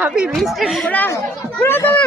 ভাবি মিস্টেক পুরা পুরা যাবে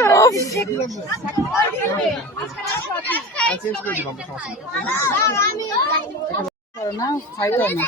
না খাইতো না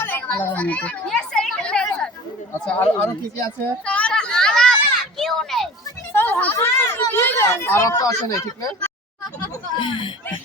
আচ্ছা আরো কি কি আছে? আর তো আসে নাই, ঠিক না?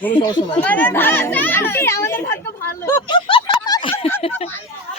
কোনো সমস্যা নাই।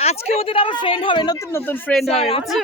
আজকে ওদের আমার ফ্রেন্ড হবে, নতুন নতুন ফ্রেন্ড হবে, বুঝছো?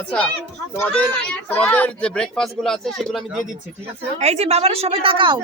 আচ্ছা তোমাদের যে ব্রেকফাস্ট গুলো আছে সেগুলো আমি দিয়ে দিচ্ছি, ঠিক আছে? এই যে বাবারা সবাই তাকাও,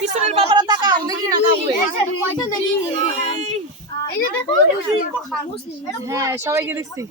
পিছনের বাবারা তাকাও, দেখি না কাউকে। হ্যাঁ সবাইকে দেখছি।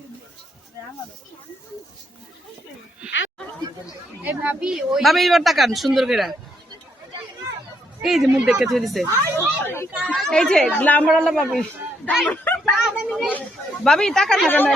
ভাবি এবার তাকান সুন্দর করে, এই যে মুখ দেখে থুয়ে দিছে, এই যে গ্ল্যামার আলা ভাবি। ভাবি তাকান না কেন?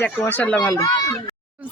যাক মাশাআল্লাহ, ভালো।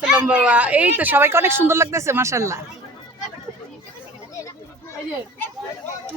সালাম বাবা, এই তো সবাইকে অনেক সুন্দর লাগতেছে মাশাআল্লাহ।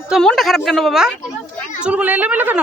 তো মনটা খারাপ কেন বাবা? চুলগুলো এলোমেলো কেন?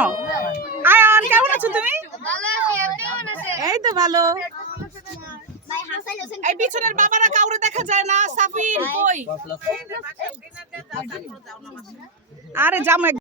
আয়ান কেমন আছো তুমি? এই তো ভালো। এই পিছনের বাবারা কাউরে দেখা যায় না। সাফিন কই? আরে যাম এক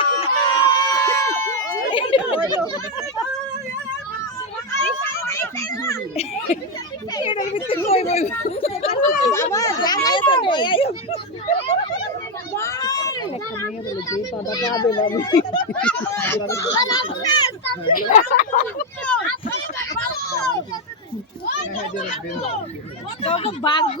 ভাগ্য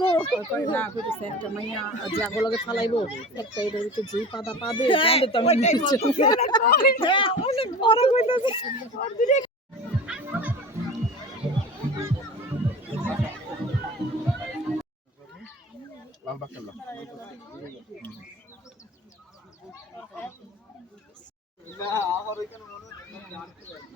একটা মাইয়া জাগলকে ফালাইবো, একটা এদের ভিতরে যেই পাতা পাবে তো আমি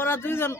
ওরা দুইজন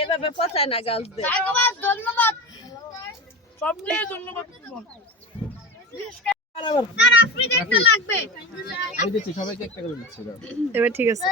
এভাবে পচায় না গাছ দিয়ে। ধন্যবাদ সবাইকে একটা করে দিচ্ছি। এবার ঠিক আছে।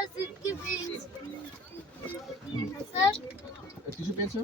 কিছু পেয়েছো?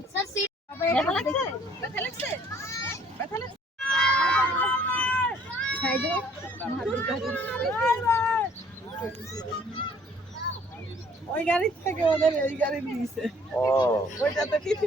ওই গাড়ি থেকে ওদের এই গাড়ি নিয়েছে,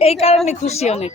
এই কারণে খুশি অনেক।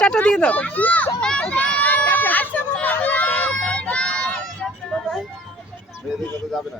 চাটা দিয়ে দাও। যাবে না।